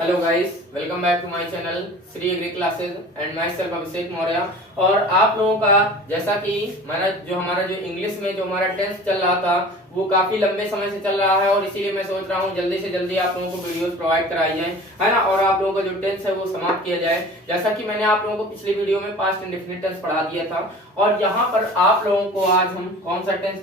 Hello guys, welcome back to my channel Shri agri classes and myself Abhishek Maurya. और आप लोगों का जैसा कि हमारा जो इंग्लिश में जो हमारा टेंस चल रहा था वो काफी लंबे समय से चल रहा है और इसीलिए मैं सोच रहा हूँ जल्दी से जल्दी आप लोगों को वीडियोस प्रोवाइड कराई जाए, है ना, और आप लोगों का जो टेंस है वो समाप्त किया जाए। जैसा कि मैंने आप लोगों को पिछली वीडियो में पास्ट इंडेफिनिट टेंस पढ़ा दिया था और यहाँ पर आप लोगों को आज हम कौन सा टेंस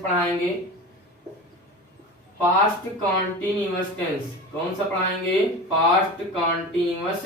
पढ़ाएंगे? Past continuous tense. कौन सा पढ़ाएंगे? पास्ट कॉन्टिन्यूअस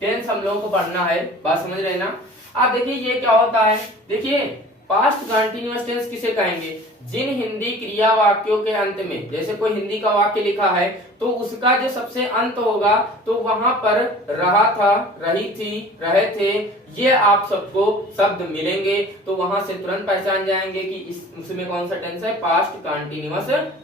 टेंस हम लोगों को पढ़ना है। बात समझ रहे ना? आप देखिए ये क्या होता है। देखिए पास्ट कॉन्टिन्यूअस टेंस किसे कहेंगे? जिन हिंदी क्रिया वाक्यों के अंत में, जैसे कोई हिंदी का वाक्य लिखा है तो उसका जो सबसे अंत होगा तो वहां पर रहा था, रही थी, रहे थे, ये आप सबको शब्द मिलेंगे तो वहां से तुरंत पहचान जाएंगे कि उसमें कौन सा टेंस है? पास्ट कॉन्टिन्यूअस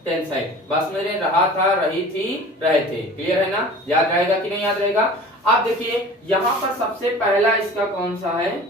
टेंस है। बस मेरे रहा था, रही थी, रहे थे। क्लियर है ना? याद रहेगा कि नहीं याद रहेगा? आप देखिए यहाँ पर सबसे पहला इसका कौन सा है?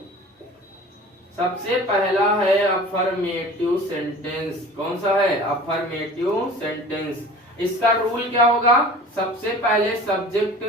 सबसे पहला है अफर्मेटिव सेंटेंस। कौन सा है? Affirmative sentence. इसका रूल क्या होगा? सबसे पहले सब्जेक्ट,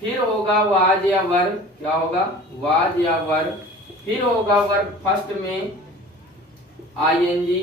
फिर होगा वाज या वर। क्या होगा? वाज या वर। फिर होगा वर्ब फर्स्ट में आईएनजी,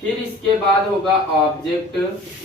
फिर इसके बाद होगा ऑब्जेक्ट,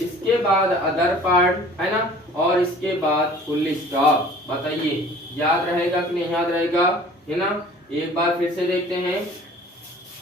इसके बाद अदर पार्ट, है ना, और इसके बाद फुल स्टॉप। बताइए याद रहेगा कि नहीं याद रहेगा? है ना? एक बार फिर से देखते हैं।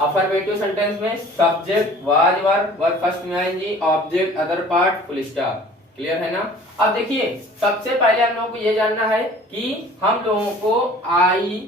अफर्मेटिव सेंटेंस में subject was were, verb first में आएंगी, object other part full stop. Clear है ना? अब देखिए सबसे पहले हम लोगों को ये जानना है कि हम लोगों को आई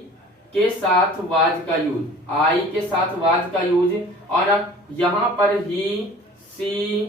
के साथ वाज का यूज, आई के साथ वाज का यूज, और यहाँ पर ही, सी,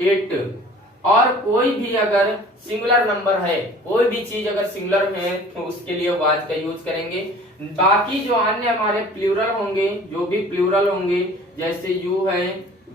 इट, और कोई भी अगर सिंगुलर नंबर है, कोई भी चीज अगर सिंगुलर में है तो उसके लिए वाज का यूज करेंगे। बाकी जो अन्य हमारे प्लूरल होंगे, जो भी प्लूरल होंगे, जैसे यू है,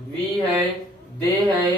वी है, दे है,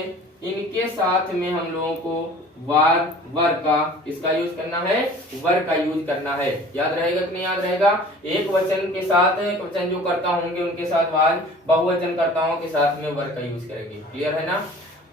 इनके साथ में हम लोगों को वर का किसका यूज करना है? वर का यूज करना है। याद रहेगा कि नहीं याद रहेगा? एक वचन के साथ, एक वचन जो कर्ता होंगे उनके साथ वाज, बहुवचन कर्ताओं के साथ में वर का यूज करेंगे। क्लियर है ना?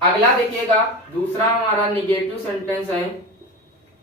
अगला देखिएगा, दूसरा हमारा निगेटिव सेंटेंस है।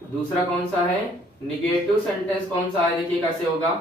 दूसरा कौन सा है? निगेटिव सेंटेंस कौन सा है? देखिए कैसे होगा।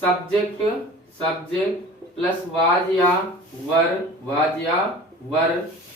सब्जेक्ट, सब्जेक्ट प्लस वाज या वर, वाज या were,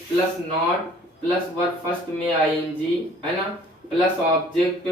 plus not, plus verb first में आईएनजी, है ना, plus object,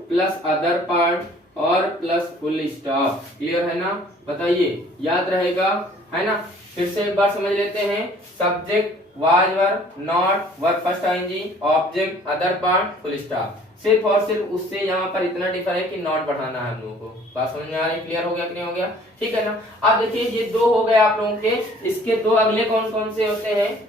plus other part और प्लस फुल स्टॉप। क्लियर है ना? बताइए याद रहेगा? है ना? फिर से एक बार समझ लेते हैं। Subject was were, not, verb first I N G, object other part full stop. सिर्फ और सिर्फ उससे यहाँ पर इतना डिफर है कि नॉट बढ़ाना है हम लोगों को। बात समझ में आ रही? क्लियर हो गया कि नहीं हो गया? ठीक है ना? अब देखिए ये दो हो गए आप लोगों के। इसके दो अगले कौन कौन से होते हैं?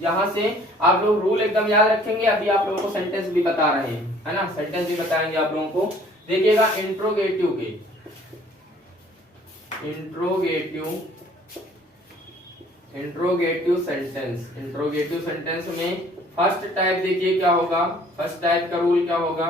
यहाँ से आप लोग रूल एकदम याद रखेंगे। अभी आप लोगों को सेंटेंस भी बता रहे हैं, है ना, सेंटेंस भी बताएंगे आप लोगों को। देखिएगा इंट्रोगेटिव के, इंट्रोगेटिव सेंटेंस, इंट्रोगेटिव सेंटेंस में फर्स्ट टाइप देखिए क्या होगा। फर्स्ट टाइप का रूल क्या होगा?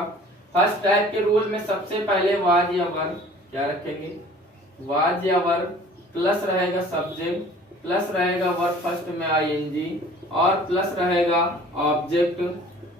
फर्स्ट टाइप के रूल में सबसे पहले वाज या वर क्या रखेंगे? वाज या वर, प्लस रहेगा सब्जेक्ट, प्लस रहेगा वर्ब फर्स्ट में आईएनजी, और प्लस रहेगा ऑब्जेक्ट,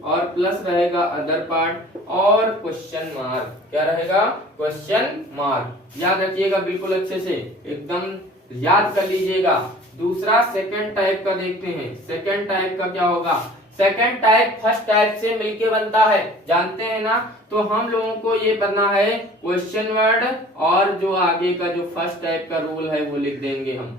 और प्लस रहेगा अदर पार्ट और क्वेश्चन मार्क। क्या रहेगा? Question mark. याद रखिएगा बिल्कुल अच्छे से, एकदम याद कर लीजिएगा। दूसरा सेकंड टाइप का देखते हैं। सेकंड टाइप का क्या होगा? सेकंड टाइप फर्स्ट टाइप से मिलके बनता है, जानते हैं ना? तो हम लोगों को ये बनना है क्वेश्चन वर्ड, और जो आगे का जो फर्स्ट टाइप का रूल है वो लिख देंगे हम।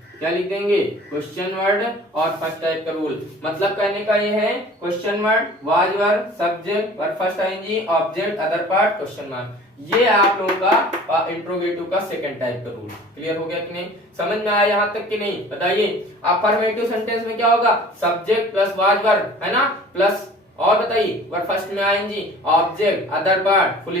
क्या लिख देंगे? क्वेश्चन वर्ड और फर्स्ट टाइप का रूल। मतलब कहने का ये है question word, was were, subject, verb first I N G, object other part, question mark. ये आप लोगों का इंट्रोगेटिव का सेकंड टाइप का रूल। क्लियर हो गया कि नहीं? समझ में आया यहाँ तक कि नहीं? बताइए। अफर्मेटिव सेंटेंस में क्या होगा? सब्जेक्ट प्लस वाज वर, है ना, प्लस, और बताइए, वर्ब फर्स्ट में आएंगी, object other part full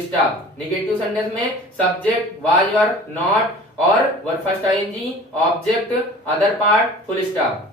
stop. Negative sentence में सब्जेक्ट वाज वर, नॉट, और verb first I N G, object other part full stop.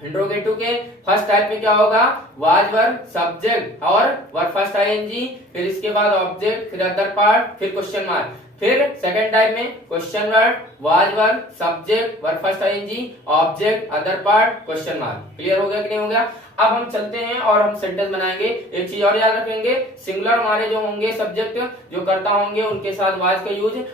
Interrogative के फर्स्ट टाइप में क्या होगा? वाज वर, सब्जेक्ट और वर्ब फर्स्ट आईएनजी, फिर इसके बाद ऑब्जेक्ट, फिर अदर पार्ट, फिर क्वेश्चन मार्क। फिर सेकंड टाइप में question word, was verb, subject, verb first I N G, object, other part, question mark. Clear हो गया कि नहीं हो गया? अब हम चलते हैं और हम सेंटेंस बनाएंगे। एक चीज और याद रखेंगे, सिंगुलर हमारे जो होंगे सब्जेक्ट जो करता होंगे उनके साथ वाज का यूज,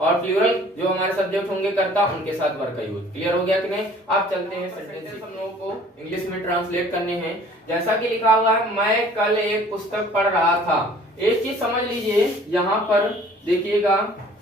और प्लूरल जो हमारे सब्जेक्ट होंगे करता उनके साथ वर्ब का यूज। क्लियर हो गया कि नहीं? अब चलते हैं सेंटेंस हम लोगों को इंग्लिश में ट्रांसलेट करने हैं। जैसा कि लिखा हुआ है, मैं कल एक पुस्तक पढ़ रहा था। एक चीज समझ लीजिए, यहाँ पर देखिएगा,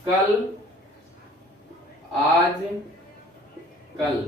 कल, आज, कल,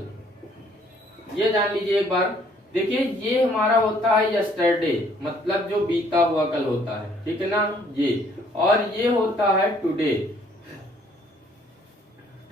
ये जान लीजिए एक बार। देखिए ये हमारा होता है यस्टरडे, मतलब जो बीता हुआ कल होता है, ठीक है ना ये, और ये होता है टुडे,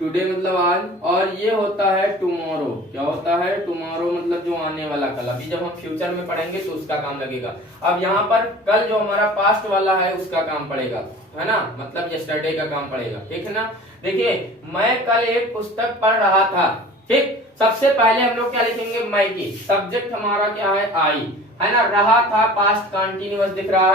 टुडे मतलब आज, और ये होता है टुमारो। क्या होता है? टुमारो मतलब जो आने वाला कल। अभी जब हम फ्यूचर में पढ़ेंगे तो उसका काम लगेगा। अब यहाँ पर कल जो हमारा पास्ट वाला है उसका काम पड़ेगा, है ना, मतलब यस्टरडे का काम पड़ेगा, ठीक है ना। देखिए मैं कल एक पुस्तक पढ़ रहा था, ठीक। सबसे पहले हम लोग क्या लिखेंगे? मैं की। सब्जेक्ट हमारा क्या है? आई, है ना। रहा था पास्ट कंटिन्यूअस दिख रहा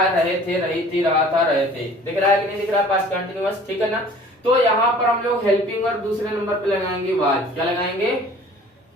है, रहे थे, रही थी, रहा था, रहे थे, दिख रहा है कि नहीं दिख रहा है? पास्ट कंटिन्यूअस, ठीक है ना। तो यहाँ पर हम लोग हेल्पिंग और दूसरे नंबर पे लगाएंगे वाज। क्या लगाएंगे?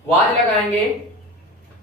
वाज लगाएंगे।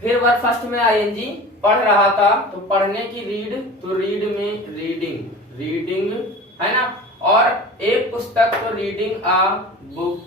फिर वर्ब फर्स्ट में आईएनजी, पढ़ रहा था तो पढ़ने की रीड, तो रीड में रीडिंग, रीडिंग, है ना। और एक पुस्तक तो रीडिंग आ बुक,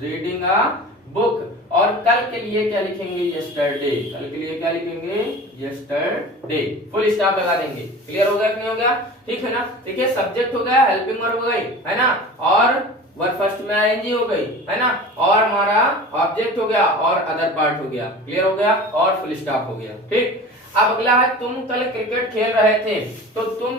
रीडिंग आ बुक। और कल के लिए क्या लिखेंगे? यस्टरडे। कल के लिए क्या लिखेंगे? यस्टरडे। फुल स्टॉप लगा देंगे। क्लियर हो गया कि नहीं हो गया? ठीक है ना। देखिए सब्जेक्ट हो गया, हेल्पिंग वर्ब हो गई, है ना, और वर्ब फर्स्ट में आईएनजी हो गई, है ना, और हमारा ऑब्जेक्ट हो गया, और अदर पार्ट हो गया। क्लियर हो गया? और फुल स्टॉप हो गया, ठीक। अब अगला है, तुम कल क्रिकेट खेल रहे थे। तो तुम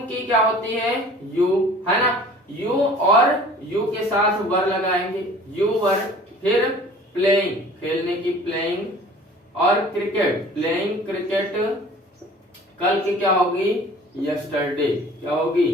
की क्या होती है? यू, है ना। यू, और यू के साथ वर लगाएंगे, यू वर। फिर प्लेइंग, खेलने की प्लेइंग, और क्रिकेट, प्लेइंग क्रिकेट। कल की क्या होगी? यस्टरडे। क्या होगी?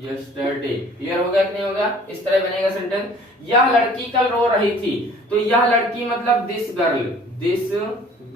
यस्टरडे। क्लियर हो गया कि नहीं होगा? इस तरह बनेगा सेंटेंस। यह लड़की कल रो रही थी। तो यह लड़की मतलब this girl, this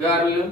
girl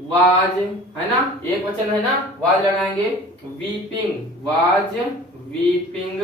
was, है ना, एक वचन है ना, वाज लगाएंगे। Weeping, was weeping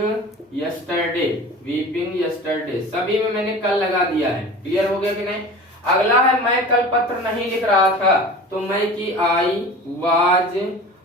yesterday, weeping yesterday. सभी में मैंने कल लगा दिया है। क्लियर हो गया कि नहीं? अगला है, मैं कल पत्र नहीं लिख रहा था। तो मैं की आई वाज।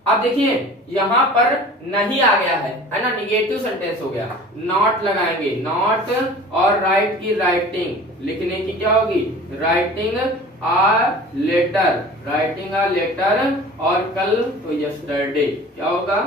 अब देखिए यहाँ पर नहीं आ गया है ना, निगेटिव सेंटेंस हो गया। नॉट लगाएंगे, नॉट, और राइट की राइटिंग, लिखने की क्या होगी? Writing a letter, writing a letter, और कल तो यस्टरडे। क्या होगा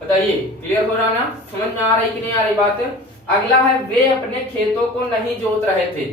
बताइए? क्लियर हो रहा ना? समझ में आ रही कि नहीं आ रही बात? अगला है, वे अपने खेतों को नहीं जोत रहे थे।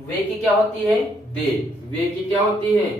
वे की क्या होती है? दे। वे की क्या होती है?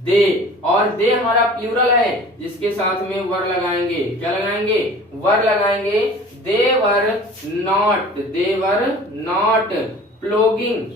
दे। और दे हमारा प्लूरल है, जिसके साथ में वर लगाएंगे। क्या लगाएंगे? वर लगाएंगे। They were not, they were not ploughing.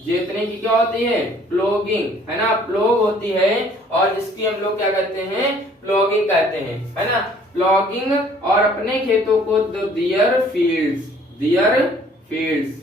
जोतने की क्या होती है? प्लोगिंग, है ना, प्लोग होती है, और जिसकी हम लोग क्या कहते हैं? प्लोगिंग कहते हैं, है ना, प्लॉगिंग। और अपने खेतों को दियर फील्ड्स, दियर फील्ड्स।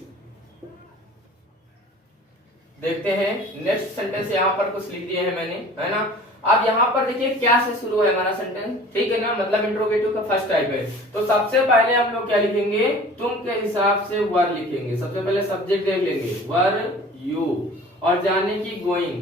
देखते हैं नेक्स्ट सेंटेंस, यहाँ पर कुछ लिख दिए हैं मैंने, है ना। अब यहाँ पर देखिए क्या से शुरू है हमारा सेंटेंस, ठीक है ना, मतलब इंट्रोगेटिव का फर्स्ट टाइप है। तो सबसे पहले हम लोग क्या लिखेंगे? तुम के हिसाब से वर लिखेंगे। सबसे पहले सब्जेक्ट देख लेंगे, वर यू, और जाने की going,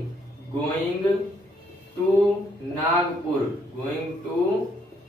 going to Nagpur, going to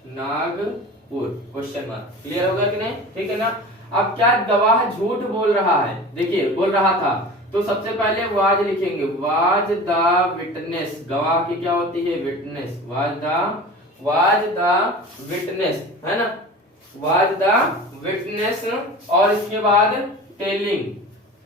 Nagpur, question mark. Clear होगा कि नहीं? ठीक है ना। अब क्या गवाह झूठ बोल रहा है? देखिए बोल रहा था, तो सबसे पहले वाज लिखेंगे, वाज द विटनेस। गवाह की क्या होती है? विटनेस। वाज द विटनेस, है ना, वाज द विटनेस। और इसके बाद टेलिंग,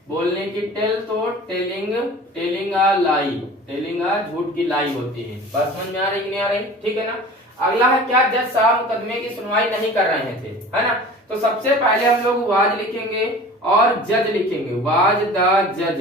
बोलने की टेल, तो टेलिंग, टेलिंग आ लाई, टेलिंग आ झूठ की लाई होती है। बात समझ में आ रही कि नहीं आ रही? ठीक है ना। अगला है, क्या जज साहब मुकदमे की सुनवाई नहीं कर रहे थे, है ना। तो सबसे पहले हम लोग वाज लिखेंगे और जज लिखेंगे, वाज द जज,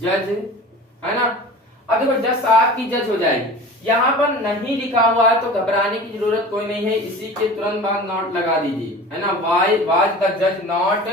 जज, है ना। अब देखो जज साहब की जज हो जाएगी। यहाँ पर नहीं लिखा हुआ है तो घबराने की जरूरत कोई नहीं है, इसी के तुरंत बाद नॉट लगा दीजिए, है ना। वाज द जज नॉट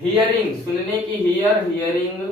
हियरिंग, सुनने की here, hearing,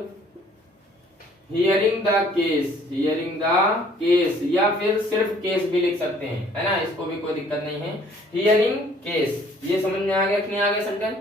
hearing the case, hearing the case, या फिर सिर्फ केस भी लिख सकते हैं, है ना, इसको भी कोई दिक्कत नहीं है। हियरिंग केस, ये समझ में आ गया कि नहीं आ गया सेंटेंस।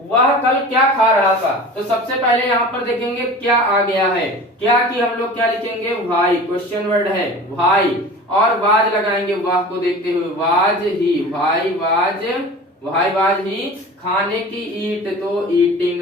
वह कल क्या खा रहा था, तो सबसे पहले यहाँ पर देखेंगे क्या आ गया है, क्या की हम लोग क्या लिखेंगे, वाई, क्वेश्चन वर्ड है वाई, और वाज लगाएंगे वाह को देखते हुए, was he, why was, why was he, खाने की ईट तो ईटिंग,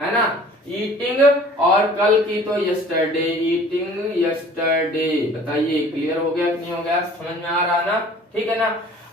है ना, ईटिंग, और कल की तो यस्टरडे, ईटिंग यस्टरडे। बताइए क्लियर हो गया कि नहीं हो गया, समझ में आ रहा ना, ठीक है ना।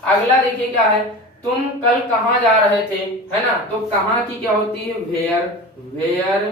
अगला देखिए क्या है, तुम कल कहाँ जा रहे थे, है ना, तो कहाँ की क्या होती है, where, where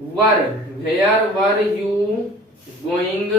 were, where were you going,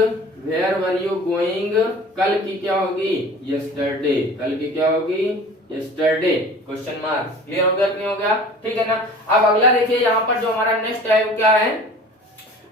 where were you going, कल की क्या होगी, यस्टरडे, कल की क्या होगी, यस्टरडे, क्वेश्चन मार्क। क्लियर हो गया कि नहीं हो गया, ठीक है ना। अब अगला देखिए यहाँ पर जो हमारा नेक्स्ट है वो क्या है,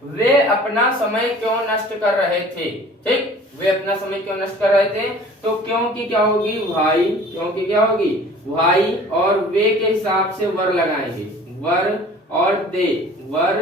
वे अपना समय क्यों नष्ट कर रहे थे, ठीक, वे अपना समय क्यों नष्ट कर रहे थे, तो क्यों की क्या होगी, भाई, क्यों की क्या होगी, भाई, और वे के हिसाब से वर लगाएंगे, वर, और दे, वर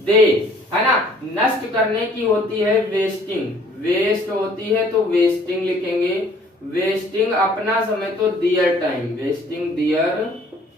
दे, है ना। नष्ट करने की होती है वेस्टिंग, वेस्ट होती है तो वेस्टिंग लिखेंगे, वेस्टिंग अपना समय तो दियर टाइम, वेस्टिंग दियर,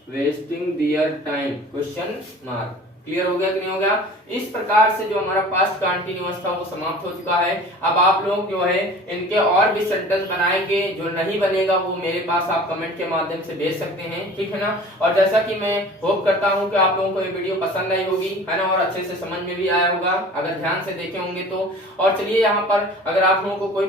वेस्टिंग दियर टाइम, क्वेश्चन मार्क। क्लियर हो गया कि नहीं हो गया। इस प्रकार से जो हमारा पास्ट कंटीन्यूअस था वो समाप्त हो चुका है। अब आप लोग जो है इनके और भी सेंटेंस बनाएंगे, जो नहीं बनेगा वो मेरे पास आप कमेंट के माध्यम से भेज सकते हैं, ठीक है ना। और जैसा कि मैं होप करता हूं कि आप लोगों को ये वीडियो पसंद आई होगी, है ना, और अच्छे से समझ में भी आया होगा अगर ध्यान से देखे होंगे तो। और चलिए यहाँ पर अगर आप लोगों को कोई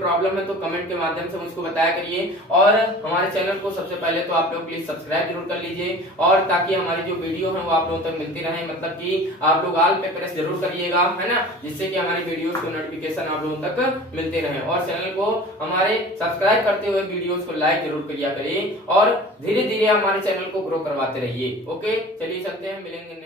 प्रॉब्लम है तो कमेंट के माध्यम से मुझको बताया करिए, और हमारे चैनल को सबसे पहले तो आप लोग प्लीज सब्सक्राइब जरूर कर लीजिए, और ताकि हमारी जो वीडियो है वो आप लोगों तक मिलती रहे, मतलब कि आप लोग ऑल पे प्रेस जरूर करिएगा, है ना, जिससे कि हमारी वीडियोस को नोटिफिकेशन आप लोगों तक मिलते रहे। और चैनल को हमारे सब्सक्राइब करते हुए वीडियोस को लाइक जरूर किया करिए, और धीरे धीरे हमारे चैनल को ग्रो करवाते रहिए। ओके, चलिए चलते हैं, मिलेंगे।